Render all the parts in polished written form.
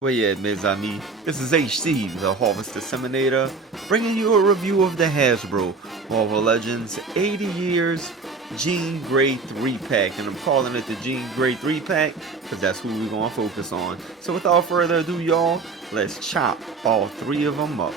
Well, yeah, mes amis, this is HC, the Harvest Disseminator, bringing you a review of the Hasbro Marvel Legends 80 Years Jean Grey 3-pack, and I'm calling it the Jean Grey 3-pack because that's who we're going to focus on. So without further ado, y'all, let's chop all three of them up.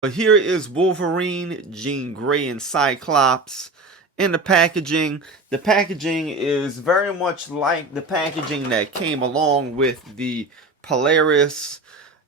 But here is Wolverine, Jean Grey, and Cyclops in the packaging. The packaging is very much like the packaging that came along with the Polaris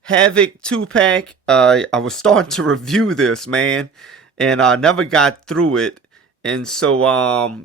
Havoc 2-pack. I was starting to review this, man, and I never got through it. And so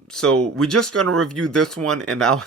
we're just gonna review this one, and I'm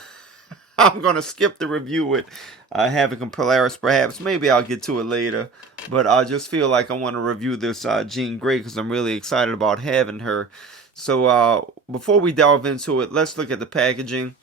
gonna skip the review with Havoc and Polaris. Perhaps maybe I'll get to it later, but I just feel like I want to review this Jean Grey because I'm really excited about having her. So before we delve into it, let's look at the packaging.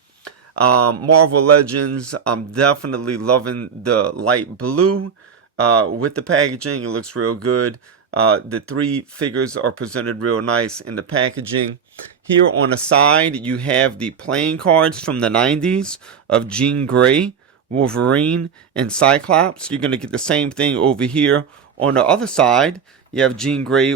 Marvel Legends, I'm definitely loving the light blue with the packaging. It looks real good. The three figures are presented real nice in the packaging. Here on the side, you have the playing cards from the 90s of Jean Grey, Wolverine, and Cyclops. You're going to get the same thing over here. On the other side, you have Jean Grey,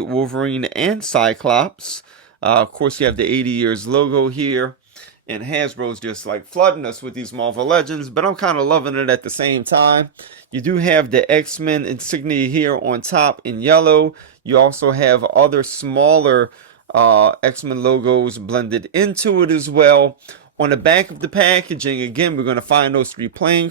Wolverine, and Cyclops. Of course, you have the 80 years logo here. And Hasbro's just like flooding us with these Marvel Legends, but I'm kind of loving it at the same time. You do have the X-Men insignia here on top in yellow. You also have other smaller X-Men logos blended into it as well. On the back of the packaging, again, we're going to find those three playing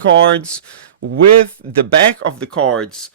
cards with the back of the cards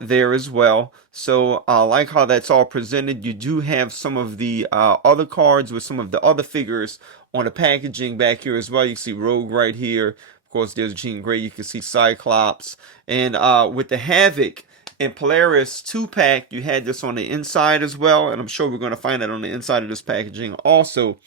there as well. So I like how that's all presented. You do have some of the other cards with some of the other figures on the packaging back here as well. You can see Rogue right here. Of course, there's Jean Grey. You can see Cyclops. And with the Havoc and Polaris 2-pack, you had this on the inside as well. And I'm sure we're going to find that on the inside of this packaging also.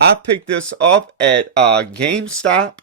I picked this up at GameStop.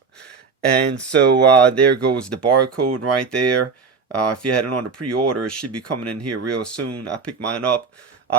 And so there goes the barcode right there. If you had it on the pre-order, it should be coming in here real soon. I picked mine up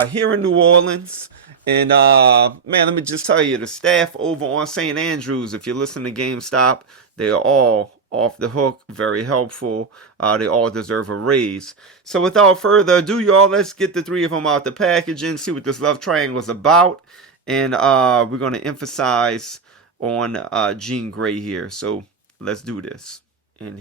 here in New Orleans. And man, let me just tell you, the staff over on St. Andrews, if you listen to GameStop, they are all off the hook, very helpful. They all deserve a raise. So without further ado, y'all, let's get the three of them out the packaging, see what this love triangle is about. And we're going to emphasize on Jean Grey here. So let's do this. And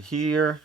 here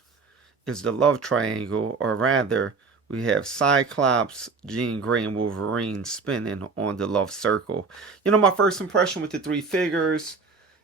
is the love triangle, or rather, we have Cyclops, Jean Grey, and Wolverine spinning on the love circle. You know, my first impression with the three figures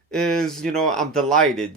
is, I'm delighted.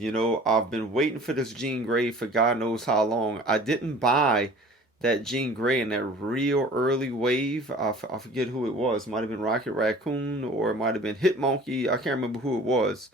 I've been waiting for this Jean Grey for God knows how long. I didn't buy that Jean Grey in that real early wave. I forget who it was. It might have been Rocket Raccoon, or it might have been Hit Monkey. I can't remember who it was.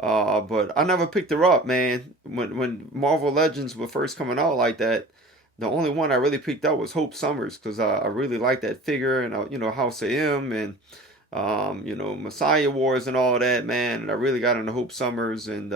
But I never picked her up, man. When Marvel Legends were first coming out like that, the only one I really picked up was Hope Summers, because I really liked that figure, and House of M, and Messiah Wars and all that, man. And I really got into Hope Summers, and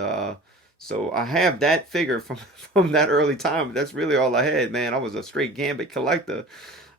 so I have that figure from from that early time. That's really all I had, man. I was a straight Gambit collector,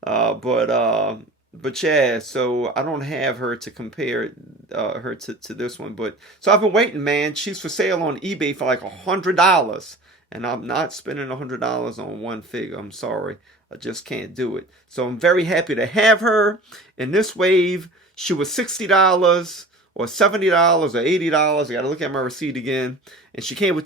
but yeah, so I don't have her to compare her to this one. But so I've been waiting, man. She's for sale on eBay for like $100, and I'm not spending $100 on one figure. I'm sorry, I just can't do it. So I'm very happy to have her in this wave. She was $60 or $70 or $80. I got to look at my receipt again. And she came with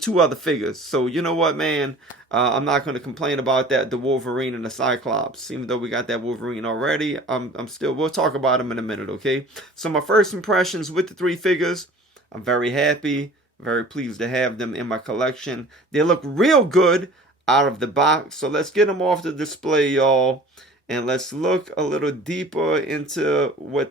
two other figures. So you know what, man? I'm not going to complain about that, the Wolverine and the Cyclops. Even though we got that Wolverine already, we'll talk about them in a minute, okay? So my first impressions with the three figures, I'm very happy, very pleased to have them in my collection. They look real good out of the box. So let's get them off the display, y'all. And let's look a little deeper into what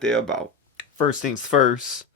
they're about. First things first,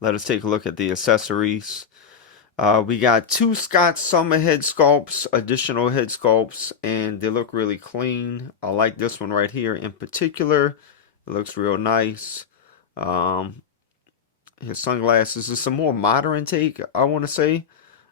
let us take a look at the accessories. We got two Scott Summer head sculpts, additional head sculpts, and they look really clean. I like this one right here in particular. It looks real nice. Um, his sunglasses is some more modern take, I want to say,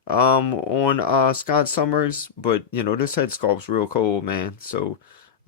on Scott Summers, but you know, this head sculpt's real cool, man. So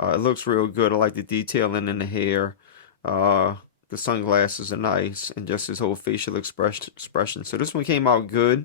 it looks real good. I like the detailing in the hair. Uh, the sunglasses are nice, and just his whole facial expression. So this one came out good.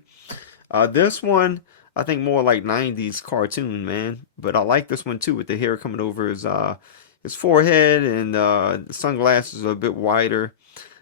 This one, I think more like 90s cartoon, man. But I like this one too, with the hair coming over his forehead, and the sunglasses are a bit wider.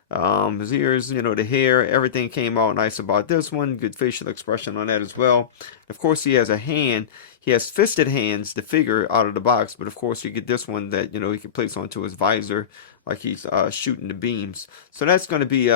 His ears, you know, the hair, everything came out nice about this one. Good facial expression on that as well. Of course, he has a hand. He has fisted hands, the figure, out of the box. But of course, you get this one that, you know, he can place onto his visor like he's shooting the beams. So that's going to be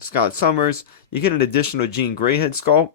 Scott Summers. You get an additional Jean Grey head sculpt.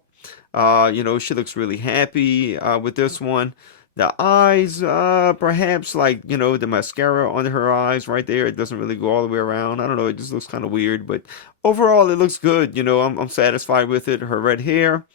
You know, she looks really happy with this one. The eyes, perhaps like, you know, the mascara on her eyes right there. It doesn't really go all the way around. I don't know. It just looks kind of weird, but overall it looks good. You know, I'm satisfied with it. Her red hair.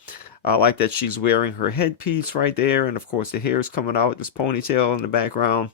I like that she's wearing her headpiece right there. And of course the hair is coming out, this ponytail in the background.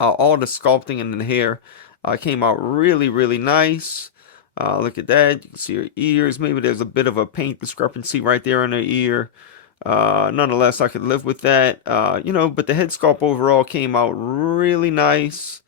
All the sculpting in the hair came out really, really nice. Look at that. You can see her ears. Maybe there's a bit of a paint discrepancy right there in her ear. Nonetheless, I could live with that. You know, but the head sculpt overall came out really nice.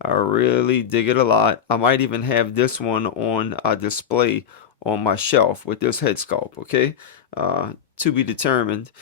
I really dig it a lot. I might even have this one on display on my shelf with this head sculpt, okay? To be determined.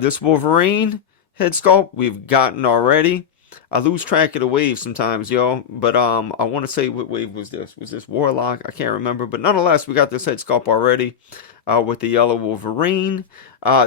This Wolverine head sculpt we've gotten already. I lose track of the wave sometimes, y'all. But I want to say, what wave was this? Was this Warlock? I can't remember. But nonetheless, we got this head sculpt already with the yellow Wolverine.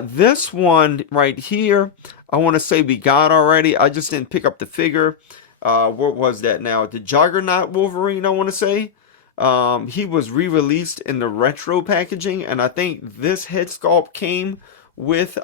This one right here, I want to say we got already. I just didn't pick up the figure. What was that now? The Juggernaut Wolverine, I want to say. He was re-released in the retro packaging, and I think this head sculpt came with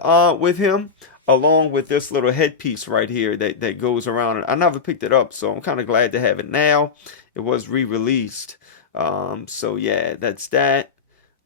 him, along with this little headpiece right here that goes around. And I never picked it up, so I'm kind of glad to have it now. It was re-released. So yeah, that's that.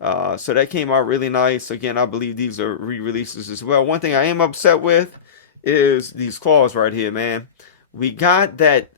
So that came out really nice. Again, I believe these are re-releases as well. One thing I am upset with is these claws right here, man. We got that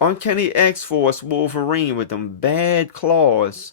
Uncanny X-Force Wolverine with them bad claws.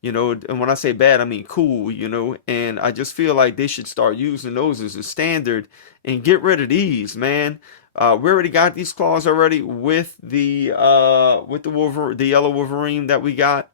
You know, and when I say bad, I mean cool, you know, and I just feel like they should start using those as a standard and get rid of these, man. We already got these claws already with the the yellow Wolverine that we got.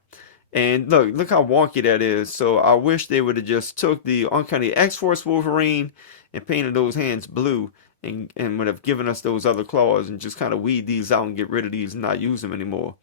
And look how wonky that is. So I wish they would have just took the Uncanny X-Force Wolverine and painted those hands blue, and would have given us those other claws, and just kind of weed these out and get rid of these and not use them anymore.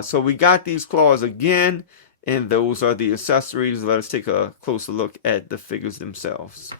So we got these claws again. And those are the accessories. Let us take a closer look at the figures themselves.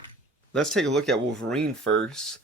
Let's take a look at Wolverine first.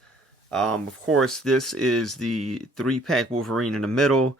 Of course, this is the 3-pack Wolverine in the middle.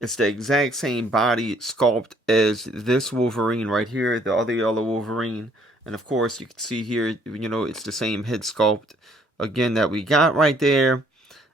It's the exact same body sculpt as this Wolverine right here, the other yellow Wolverine. And of course, you can see here, you know, it's the same head sculpt again that we got right there.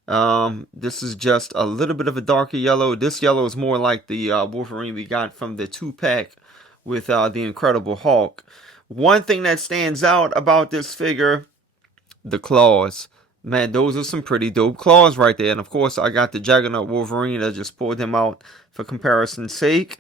This is just a little bit of a darker yellow. This yellow is more like the Wolverine we got from the 2-pack with the Incredible Hulk. One thing that stands out about this figure, the claws. Man, those are some pretty dope claws right there. And of course, I got the Juggernaut Wolverine. I just pulled him out for comparison's sake.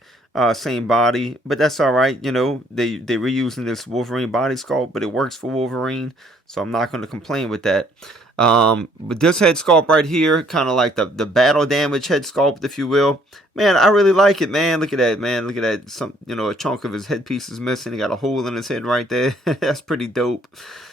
Same body, but that's all right. You know, they reusing this Wolverine body sculpt, but it works for Wolverine, so I'm not going to complain with that. But this head sculpt right here, kind of like the battle damage head sculpt, if you will. Man, I really like it, man. Look at that, man. Look at that. Some, you know, a chunk of his headpiece is missing. He got a hole in his head right there. That's pretty dope.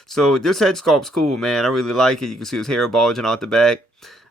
So this head sculpt's cool, man. I really like it. You can see his hair bulging out the back.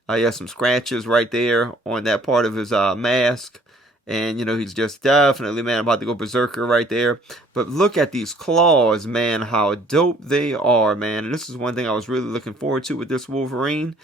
He has some scratches right there on that part of his mask. And, you know, he's just definitely, man, about to go berserker right there. But look at these claws, man, how dope they are, man. And this is one thing I was really looking forward to with this Wolverine.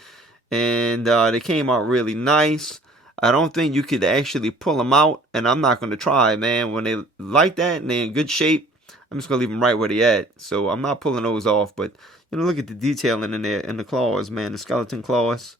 And they came out really nice. I don't think you could actually pull them out. And I'm not going to try, man. When they like that and they're in good shape, I'm just going to leave them right where they at. So I'm not pulling those off. But, you know, look at the detailing in there, in the claws, man. The skeleton claws.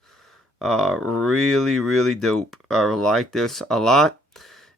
Really, really dope. I like this a lot.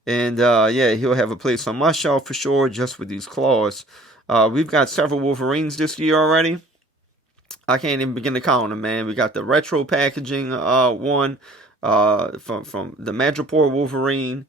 And yeah, he'll have a place on my shelf for sure, just with these claws. We've got several Wolverines this year already. I can't even begin to count them, man. We got the retro packaging one from the Madripoor Wolverine.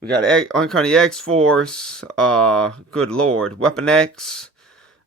We got Uncanny X-Force. Good Lord, Weapon X.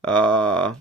I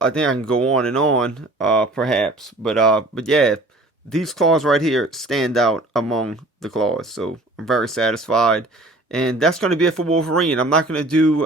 think I can go on and on, perhaps, but yeah, these claws right here stand out among the claws, so I'm very satisfied. And that's going to be it for Wolverine. I'm not going to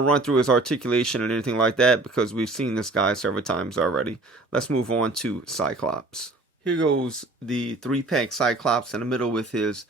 run through his articulation and anything like that because we've seen this guy several times already. Let's move on to Cyclops. Here goes the 3-pack Cyclops in the middle with his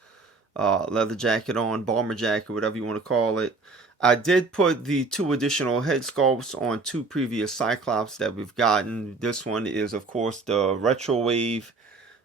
leather jacket on, bomber jacket, whatever you want to call it. I did put the 2 additional head sculpts on 2 previous Cyclops that we've gotten. This one is, of course, the retro wave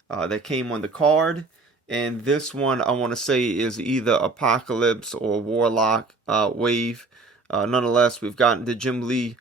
that came on the card. And this one, I want to say, is either Apocalypse or Warlock wave. Nonetheless, we've gotten the Jim Lee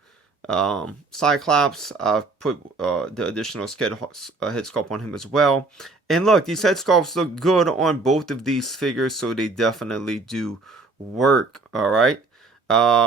Cyclops. I've put the additional head sculpt on him as well. And look, these head sculpts look good on both of these figures, so they definitely do work. All right.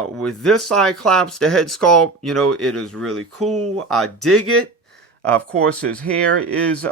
With this Cyclops, the head sculpt, it is really cool. I dig it. Of course, his hair is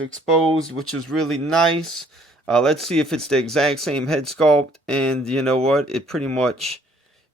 exposed, which is really nice. Let's see if it's the exact same head sculpt. And you know what? It pretty much...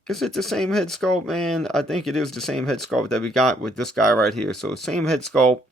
Is it the same head sculpt, man? I think it is the same head sculpt that we got with this guy right here. So same head sculpt.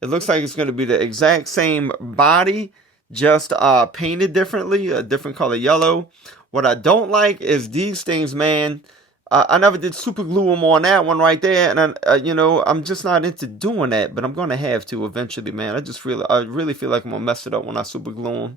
It looks like it's going to be the exact same body, just painted differently, a different color yellow. What I don't like is these things, man. I never did super glue them on that one right there, and I'm just not into doing that. But I'm going to have to eventually, man. I really feel like I'm gonna mess it up when I super glue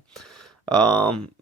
them.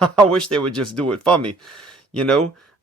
I wish they would just do it for me,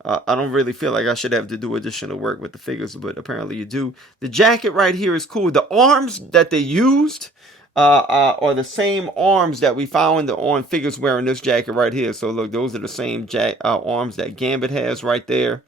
I don't really feel like I should have to do additional work with the figures, but apparently you do. The jacket right here is cool. The arms that they used are the same arms that we found on figures wearing this jacket right here. So look, those are the same arms that Gambit has right there.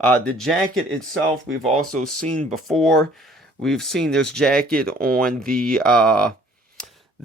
The jacket itself, we've also seen before. We've seen this jacket on the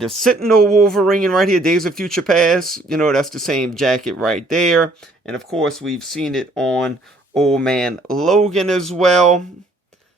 Sentinel Wolverine right here, Days of Future Past. That's the same jacket right there. And of course, we've seen it on Old Man Logan as well.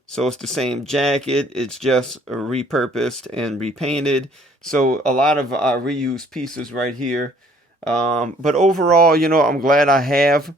So it's the same jacket. It's just repurposed and repainted. So a lot of reused pieces right here. But overall, I'm glad I have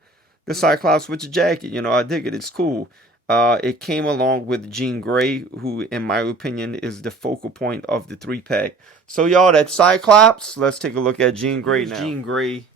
the Cyclops with the jacket. I dig it. It's cool. It came along with Jean Grey, who, in my opinion, is the focal point of the 3-pack. So, y'all, that's Cyclops. Let's take a look at Jean Grey now. Jean Grey,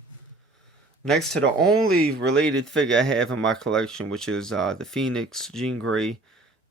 next to the only related figure I have in my collection, which is the Phoenix Jean Grey.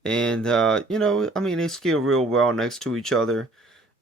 And, they scale real well next to each other.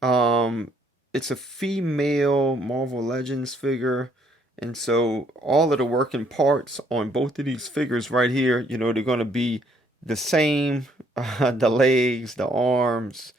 It's a female Marvel Legends figure. And so all of the working parts on both of these figures right here, they're going to be the same. The legs, the arms,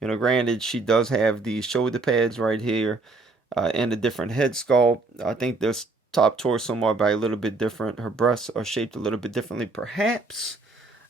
granted, she does have these shoulder pads right here and a different head sculpt. I think this top torso might be a little bit different. Her breasts are shaped a little bit differently, perhaps.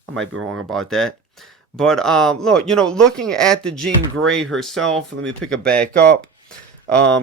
I might be wrong about that. But look, looking at the Jean Grey herself, let me pick it back up.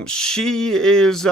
She's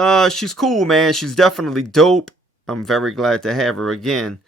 cool, man. She's definitely dope. I'm very glad to have her again.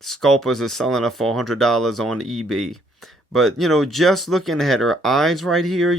Scalpers are selling her for $100 on eBay. But, just looking at her eyes right here,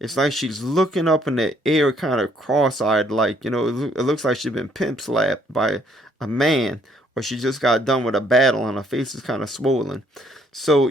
it's like she's looking up in the air kind of cross-eyed, like, it looks like she's been pimp slapped by a man, or she just got done with a battle and her face is kind of swollen. So,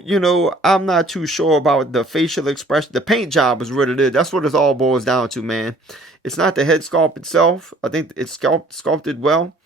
I'm not too sure about the facial expression. The paint job is what it is. That's what it all boils down to, man. It's not the head sculpt itself. I think it's sculpted well.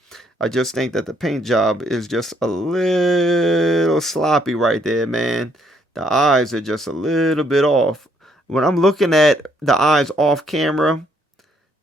I just think that the paint job is just a little sloppy right there, man. The eyes are just a little bit off. When I'm looking at the eyes off camera,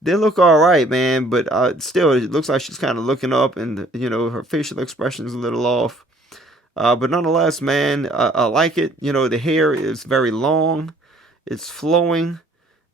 they look all right, man. But still, it looks like she's kind of looking up and, her facial expression is a little off. But nonetheless, man, I like it. The hair is very long. It's flowing.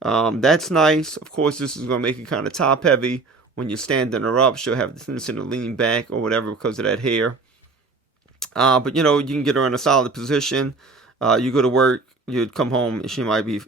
That's nice. Of course, this is going to make it kind of top heavy. When you're standing her up, she'll have the tendency to lean back or whatever because of that hair. But, you can get her in a solid position. You go to work, you'd come home, and she might be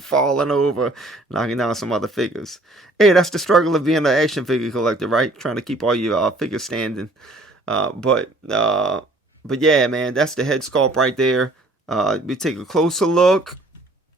falling over, knocking down some other figures. Hey, that's the struggle of being an action figure collector, right? Trying to keep all your figures standing. But yeah, man, that's the head sculpt right there. We take a closer look.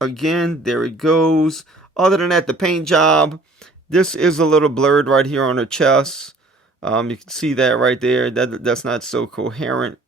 Again, there it goes. Other than that, the paint job, this is a little blurred right here on her chest. You can see that right there. That's not so coherent.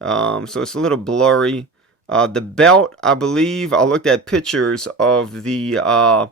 So it's a little blurry. The belt, I believe, I looked at pictures of the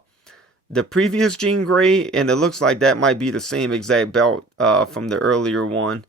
previous Jean Grey, and it looks like that might be the same exact belt from the earlier one.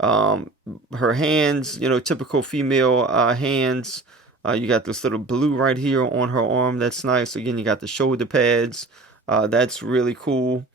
Her hands, typical female hands. You got this little blue right here on her arm. That's nice. Again, you got the shoulder pads. That's really cool.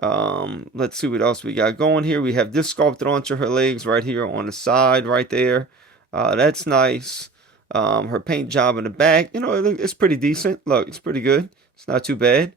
Let's see what else we got going here. We have this sculpted onto her legs right here on the side right there. That's nice. Her paint job in the back, it's pretty decent. Look, it's pretty good. It's not too bad.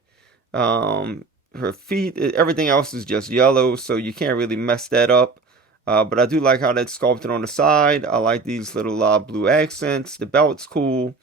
Her feet, everything else is just yellow, so you can't really mess that up. But I do like how that's sculpted on the side. I like these little blue accents. The belt's cool.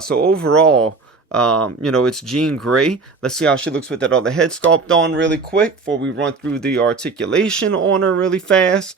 So overall, it's Jean Grey. Let's see how she looks with that other head sculpt on really quick before we run through the articulation on her really fast.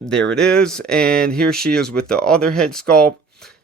There it is. And here she is with the other head sculpt.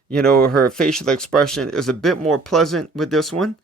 Her facial expression is a bit more pleasant with this one.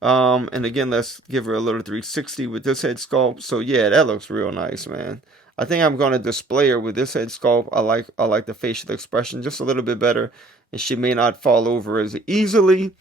And again, let's give her a little 360 with this head sculpt. So yeah, that looks real nice, man. I think I'm going to display her with this head sculpt. I like the facial expression just a little bit better, and she may not fall over as easily.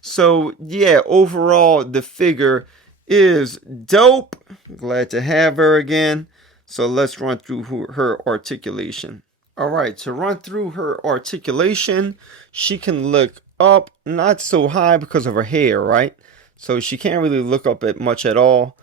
So yeah, overall the figure is dope. Glad to have her again. So let's run through her articulation. All right, to run through her articulation, she can look up, not so high because of her hair, right? So she can't really look up at much at all.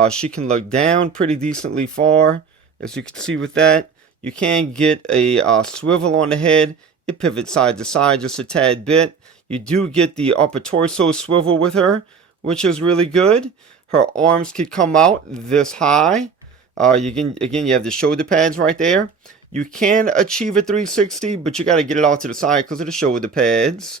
She can look down pretty decently far. As you can see with that, you can get a swivel on the head. It pivots side to side just a tad bit. You do get the upper torso swivel with her, which is really good. Her arms could come out this high. You have the shoulder pads right there. You can achieve a 360, but you got to get it out to the side because of the shoulder pads.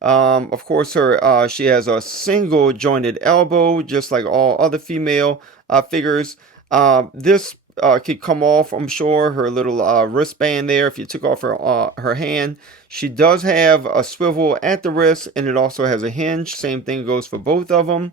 Of course, she has a single jointed elbow, just like all other female figures. This could come off, I'm sure, her little wristband there. If you took off her hand, she does have a swivel at the wrist, and it also has a hinge. Same thing goes for both of them.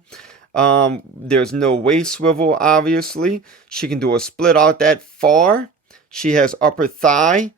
There's no waist swivel, obviously. She can do a split out that far. She has upper thigh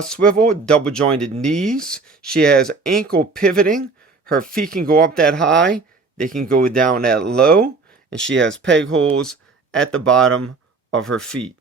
swivel, double jointed knees. She has ankle pivoting. Her feet can go up that high. They can go down that low. And she has peg holes at the bottom of her feet.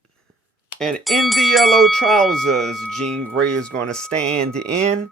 And in the yellow trousers, Jean Grey is going to stand in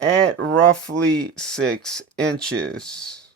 at roughly 6 inches.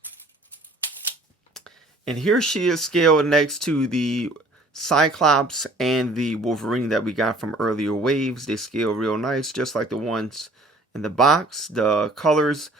And here she is scaled next to the Cyclops and the Wolverine that we got from earlier waves. They scale real nice, just like the ones in the box. The colors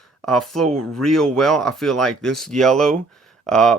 flow real well. I feel like this yellow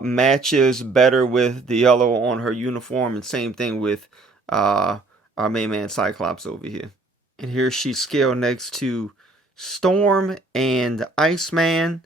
matches better with the yellow on her uniform, and same thing with our main man Cyclops over here. And here she's scaled next to Storm and Iceman.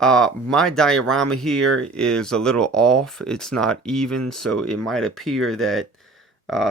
My diorama here is a little off. It's not even, so it might appear that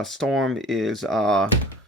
Storm is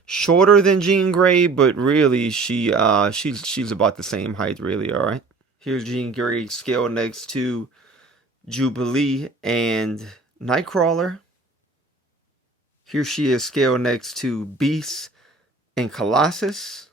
shorter than Jean Grey, but really she's about the same height, really. All right. Here's Jean Grey scaled next to Jubilee and Nightcrawler. Here she is scaled next to Beast and Colossus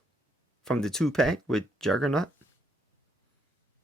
from the 2-pack with Juggernaut.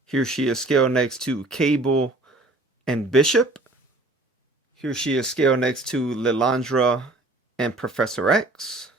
Here she is scaled next to Cable and Bishop. Here she is scaled next to Lilandra and Professor X.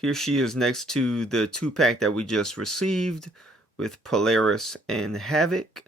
Here she is next to the 2-pack that we just received with Polaris and Havoc.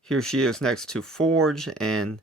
Here she is next to Forge and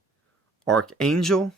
Archangel.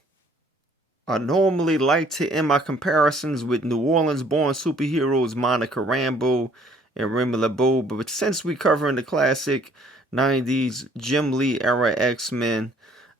I normally like to end my comparisons with New Orleans born superheroes Monica Rambeau and Remy LeBeau, but since we covering the classic 90s Jim Lee era X-Men,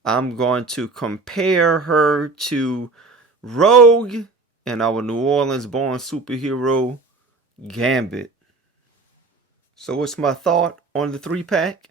I'm going to compare her to Rogue and our New Orleans born superhero Gambit. So what's my thought on the 3-pack?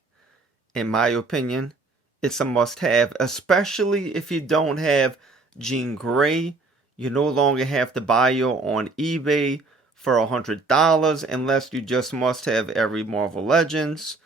In my opinion, it's a must-have, especially if you don't have Jean Grey. You no longer have to buy her on eBay for $100 unless you just must have every Marvel Legends.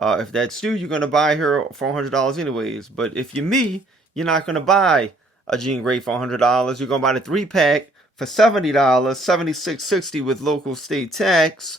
If that's you, you're going to buy her for $100 anyways. But if you're me, you're not going to buy a Jean Grey for $100. You're going to buy the 3-pack for $70, $76.60 with local state tax.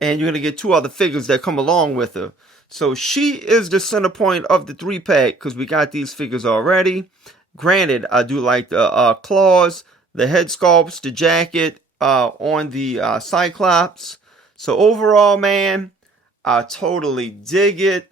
And you're going to get 2 other figures that come along with her. So she is the center point of the 3-pack because we got these figures already. Granted, I do like the claws, the head sculpts, the jacket on the Cyclops. So overall, man, I totally dig it.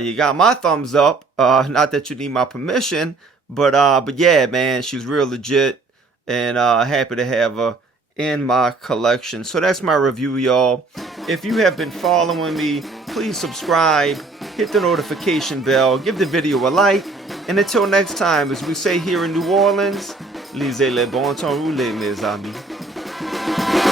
You got my thumbs up. Not that you need my permission, but yeah, man, she's real legit, and happy to have her in my collection. So that's my review, y'all. If you have been following me, please subscribe, hit the notification bell, give the video a like, and until next time, as we say here in New Orleans, lisez les bons temps roulés, mes amis.